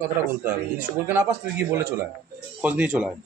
কথাটা বলতে হবে। যদি বলতে না পাস তুই গিয়ে বলে চলে আয়, খোঁজ নিয়ে চলে আয়।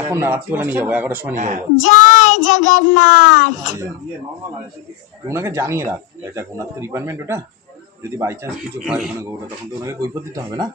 এখন না, রাত্রিবেলা নিয়ে যাবো, 11টার সময় নিয়ে যাবো। জয় জগন্নাথ। ওনাকে জানিয়ে রাখ, এটা ওনার তো ডিপার্টমেন্ট ওটা, যদি বাই চান্স কিছু হয় ওখানে ওটা, তখন তো ওনাকে কৈফিয়ত দিতে হবে না?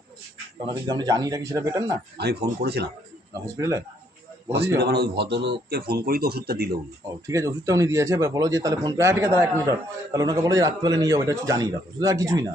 ওনাকে যদি আমি জানিয়ে রাখি সেটা বেটার না? আমি ফোন করেছিলাম হসপিটালে হসপিটালে, মানে ওই ভদ্রলোককে ফোন করি তো ওষুধটা দিল উনি। ও ঠিক আছে, ওষুধটা উনি দিয়েছে। এবার বলো যে তাহলে ফোন করে, ঠিক আছে দাঁড়া 1 মিনিট, তাহলে ওনাকে বলো যে রাত্রিবেলা নিয়ে যাবো, এটা একটু জানিয়ে রাখো, শুধু আর কিছুই না।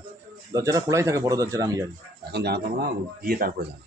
দরজাটা খোলাই থাকে, বড় দরজাটা আমি জানি। এখন জানাতাম না, দিয়ে তারপরে জানি।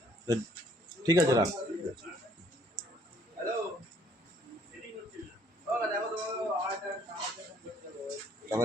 ঠিক আছে, রাখ।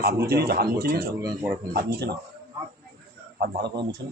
হাত মুছে নিয়েছো? হাত মুছে নিয়েছো? পরে ফোন হাত মুছে না, হাত ভালো করে মুছে না।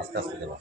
আস্তে আস্তে দেবা।